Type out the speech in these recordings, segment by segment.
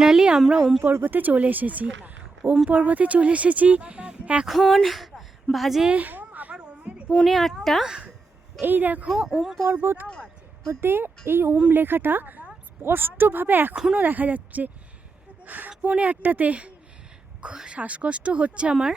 Finally আমরা ওম পর্বতে চলে এসেছি। ওম পর্বতে চলে এসেছি। এখন বাজে 8:45। এই দেখো ওম পর্বত হতে এই ওম লেখাটা স্পষ্টভাবে এখনও দেখা যাচ্ছে। 8:45-তে শ্বাসকষ্ট হচ্ছে আমার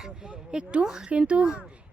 একটু, কিন্তু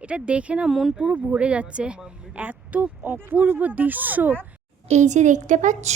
এটা দেখে না মন পুরো ভরে যাচ্ছে। এত অপূর্ব দৃশ্য। এই যে দেখতে পাচ্ছ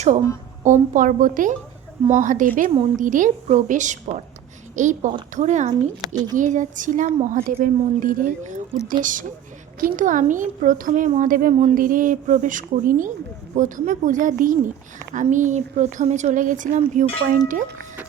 ওম পর্বতে মহাদেবের মন্দিরের প্রবেশ পথ। এই পথ ধরে আমি এগিয়ে যাচ্ছিলাম মহাদেবের মন্দিরের উদ্দেশ্যে, কিন্তু আমি প্রথমে মহাদেবের মন্দিরে প্রবেশ করিনি, প্রথমে পূজা দিইনি। আমি প্রথমে চলে গেছিলাম ভিউ পয়েন্টে,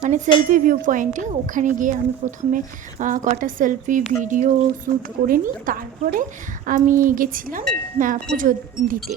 মানে সেলফি ভিউ পয়েন্টে। ওখানে গিয়ে আমি প্রথমে কটা সেলফি ভিডিও শ্যুট করে নিই, তারপরে আমি গেছিলাম পুজো দিতে।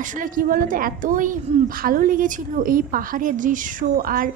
আসলে কি বলতো, এতই ভালো লেগেছিল এই পাহাড়ের দৃশ্য আর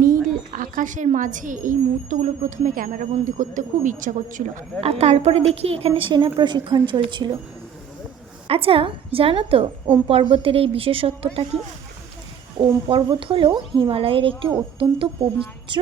নীল আকাশের মাঝে এই মুহূর্তগুলো প্রথমে ক্যামেরাবন্দি করতে খুব ইচ্ছা করছিল। আর তারপরে দেখি এখানে সেনা প্রশিক্ষণ চলছিল। আচ্ছা জানো তো ওম পর্বতের এই বিশেষত্বটা কি? ওম পর্বত হলো হিমালয়ের একটি অত্যন্ত পবিত্র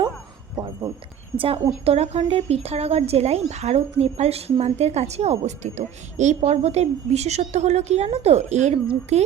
পর্বত, যা উত্তরাখণ্ডের পিথোরাগড় জেলায় ভারত নেপাল সীমান্তের কাছে অবস্থিত। এই পর্বতের বিশেষত্ব হলো কি জানো তো, এর বুকে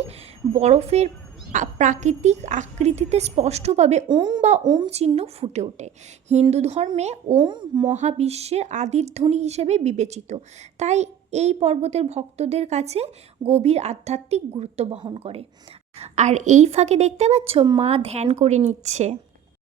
বরফের প্রাকৃতিক আকৃতিতে স্পষ্টভাবে ওম বা ওম চিহ্ন ফুটে ওঠে। হিন্দু ধর্মে ওম মহাবিশ্বের আদির ধ্বনি হিসেবে বিবেচিত, তাই এই পর্বতের ভক্তদের কাছে গভীর আধ্যাত্মিক গুরুত্ব বহন করে। আর এই ফাঁকে দেখতে পাচ্ছ মা ধ্যান করে নিচ্ছে।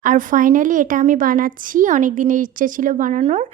আর ফাইনালি এটা আমি বানাচ্ছি, অনেক দিনের ইচ্ছে ছিল বানানোর।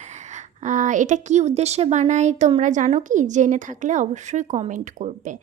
এটা কি উদ্দেশ্যে বানাই তোমরা জানো কি? জেনে থাকলে অবশ্যই কমেন্ট করবে।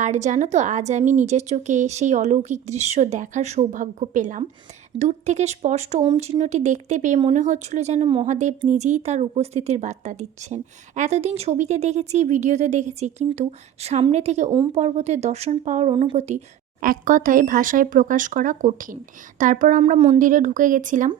আর জানো তো, আজ আমি নিজের চোখে সেই অলৌকিক দৃশ্য দেখার সৌভাগ্য পেলাম। দূর থেকে স্পষ্ট ওম চিহ্নটি দেখতে পেয়ে মনে হচ্ছিল যেন মহাদেব নিজেই তার উপস্থিতির বার্তা দিচ্ছেন। এতদিন ছবিতে দেখেছি, ভিডিওতে দেখেছি, কিন্তু সামনে থেকে ওম পর্বতের দর্শন পাওয়ার অনুভূতি এক কথায় ভাষায় প্রকাশ করা কঠিন। তারপর আমরা মন্দিরে ঢুকে গেছিলাম।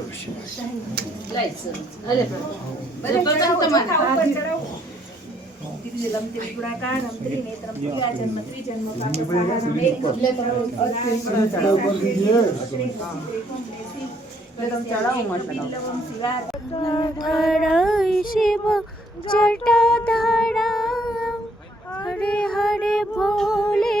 হরে হরে ভোলে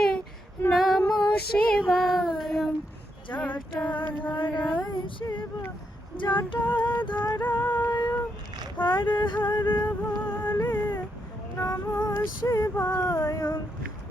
নমো শিবায়। জটাধারায় শিব জটাধারায় হর হর ভোলে নমো শিবায়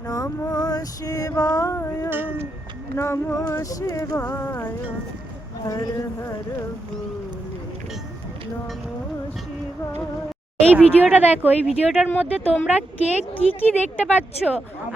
নমো শিবায় নমো শিবায় হর হর ভোলে নমো শিবায়। এই ভিডিওটা দেখো, এই ভিডিওটার মধ্যে তোমরা কে কি কি দেখতে পাচ্ছ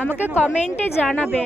আমাকে কমেন্টে জানাবে।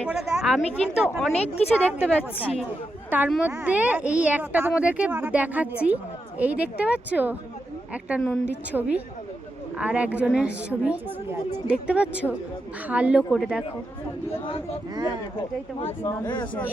আমি কিন্তু অনেক কিছু দেখতে পাচ্ছি, তার মধ্যে এই একটা তোমাদেরকে দেখাচ্ছি। এই দেখতে পাচ্ছ একটা নন্দীর ছবি আর একজনের ছবি, দেখতে পাচ্ছ? ভালো করে দেখো।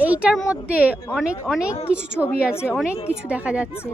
এইটার মধ্যে অনেক অনেক কিছু ছবি আছে, অনেক কিছু দেখা যাচ্ছে।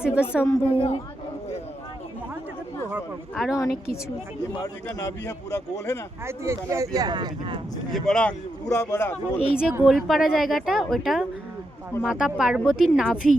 শিবশম্ভু, আরো অনেক কিছু। এই যে গোলপাড়া জায়গাটা, ওটা মাতা পার্বতীর নাভি।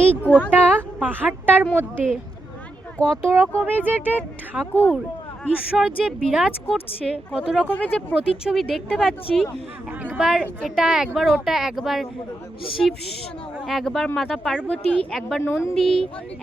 এই গোটা পাহাড়টার মধ্যে কত রকমের যে ঠাকুর ঈশ্বর যে বিরাজ করছে, কত রকমের যে প্রতিচ্ছবি দেখতে পাচ্ছি। একবার এটা, একবার ওটা, একবার শিব, একবার মাতা পার্বতী, একবার নন্দী,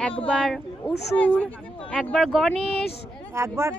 একবার অসুর, একবার গণেশ, একবার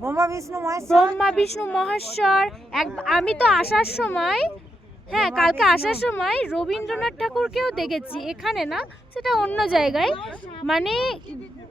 ব্রহ্মা বিষ্ণু মহেশ্বর। আমি তো আসার সময়, হ্যাঁ কালকে আসার সময় রবীন্দ্রনাথ ঠাকুরকেও দেখেছি, এখানে না, সেটা অন্য জায়গায়। মানে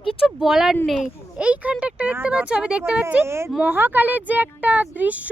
কিছু বলার নেই। এইখানটা একটা দেখতে পাচ্ছ, আমি দেখতে পাচ্ছি মহাকালের যে একটা দৃশ্য,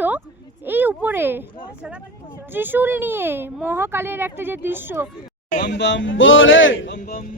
এই উপরে ত্রিশূল নিয়ে মহাকালের একটা যে দৃশ্য। बम बम बोले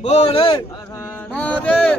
बोले महादेव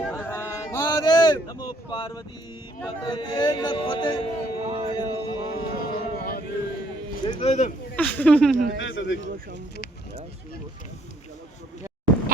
महादेव नमो पार्वती पते पते।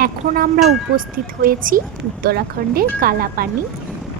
এখন আমরা উপস্থিত হয়েছি উত্তরাখণ্ডের কালাপানি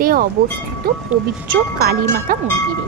তে অবস্থিত পবিত্র কালীমাতা মন্দিরে।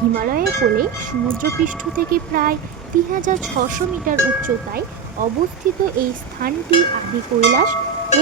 হিমালয়ের কোলে সমুদ্রপৃষ্ঠ থেকে প্রায় 3600 মিটার উচ্চতায় অবস্থিত এই স্থানটি আদি কৈলাস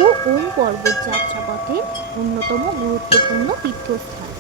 ও ওম পর্বত যাত্রাপথে অন্যতম গুরুত্বপূর্ণ তীর্থস্থান।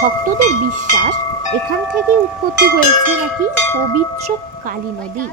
ভক্তদের বিশ্বাস এখান থেকে উৎপত্তি হয়েছে নাকি পবিত্র কালী নদী,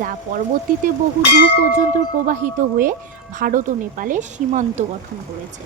যা পরবর্তীতে বহু দূর পর্যন্ত প্রবাহিত হয়ে ভারত ও নেপালের সীমান্ত গঠন করেছে।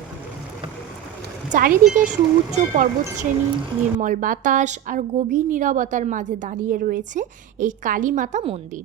চারিদিকে সুউচ্চ পর্বতশ্রেণী, নির্মল বাতাস আর গভীর নীরবতার মাঝে দাঁড়িয়ে রয়েছে এই কালীমাতা মন্দির।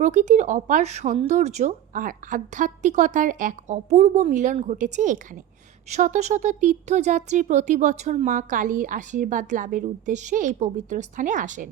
প্রকৃতির অপার সৌন্দর্য আর আধ্যাত্মিকতার এক অপূর্ব মিলন ঘটেছে এখানে। শত শত তীর্থযাত্রী প্রতি বছর মা কালীর আশীর্বাদ লাভের উদ্দেশ্যে এই পবিত্র স্থানে আসেন।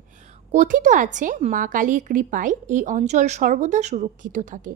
কথিত আছে মা কালীর কৃপায় এই অঞ্চল সর্বদা সুরক্ষিত থাকে।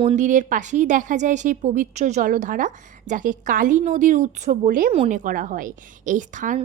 মন্দিরের পাশেই দেখা যায় সেই পবিত্র জলধারা, যাকে কালী নদীর উৎস বলে মনে করা হয়। এই স্থান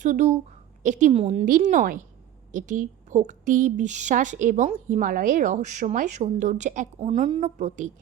শুধু একটি মন্দির নয়, এটি ভক্তি, বিশ্বাস এবং হিমালয়ের রহস্যময় সৌন্দর্যের এক অনন্য প্রতীক।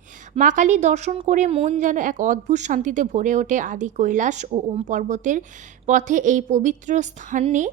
মা কালী দর্শন করে মন যেন এক অদ্ভুত শান্তিতে ভরে ওঠে। আদি কৈলাস ও ওম পর্বতের পথে এই পবিত্র স্থানে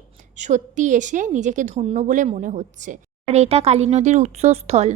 সত্যি এসে নিজেকে ধন্য বলে মনে হচ্ছে। আর এটা কালী নদীর উৎসস্থল।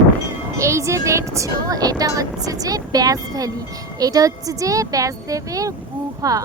এই যে দেখছো, এটা হচ্ছে যে ব্যাস ভ্যালি, এটা হচ্ছে যে ব্যাসদেবের গুহা।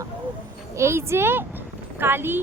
এই যে কালী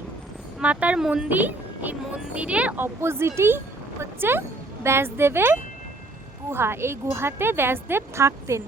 মাতার মন্দির, এই মন্দিরের অপোজিটেই হচ্ছে ব্যাসদেবের গুহা। এই গুহাতে ব্যাসদেব থাকতেন,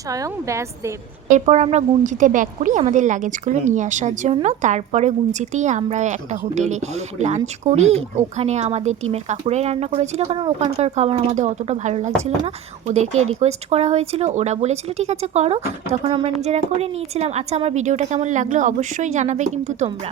স্বয়ং ব্যাসদেব। এরপর আমরা গুঞ্জিতে ব্যাক করি আমাদের লাগেজগুলো নিয়ে আসার জন্য। তারপরে গুঞ্জিতেই আমরা একটা হোটেলে লাঞ্চ করি। ওখানে আমাদের টিমের কাকুরাই রান্না করেছিল, কারণ ওখানকার খাবার আমাদের অতটা ভালো লাগছিল না। ওদেরকে রিকোয়েস্ট করা হয়েছিল, ওরা বলেছিল ঠিক আছে করো, তখন আমরা নিজেরা করে নিয়েছিলাম। আচ্ছা, আমার ভিডিওটা কেমন লাগলো অবশ্যই জানাবে কিন্তু তোমরা।